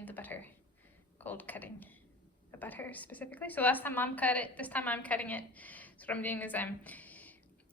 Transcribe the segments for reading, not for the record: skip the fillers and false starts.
doing the butter, cold cutting the butter specifically. So last time Mom cut it, this time I'm cutting it. So what I'm doing is I'm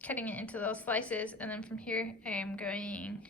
cutting it into little slices, and then from here I am going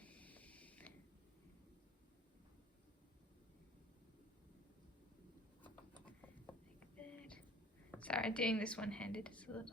like that. Sorry, doing this one-handed is a little,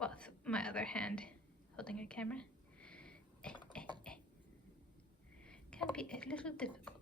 well, my other hand holding a camera can be a little difficult.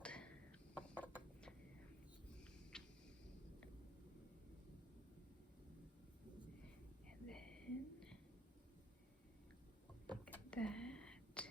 And then that,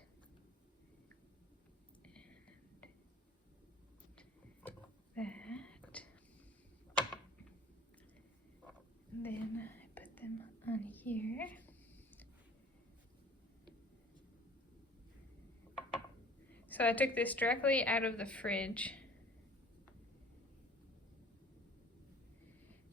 and that, and then I put them on here. So I took this directly out of the fridge,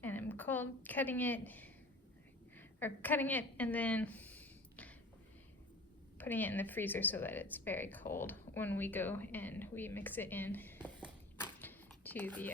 and I'm cold cutting it and then putting it in the freezer so that it's very cold when we go and we mix it in to the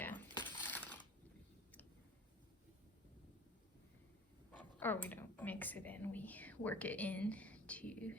or we don't mix it in, we work it in to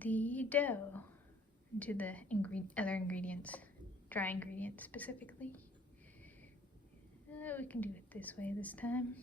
the dough, into the other ingredients, dry ingredients specifically. We can do it this way this time.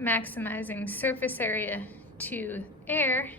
Maximizing surface area to air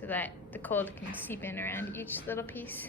so that the cold can seep in around each little piece,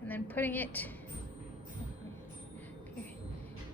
and then putting it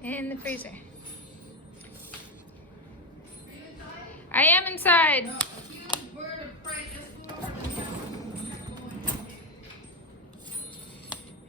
in the freezer. I am inside.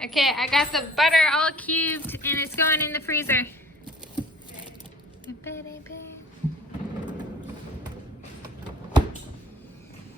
Okay, I got the butter all cubed and it's going in the freezer.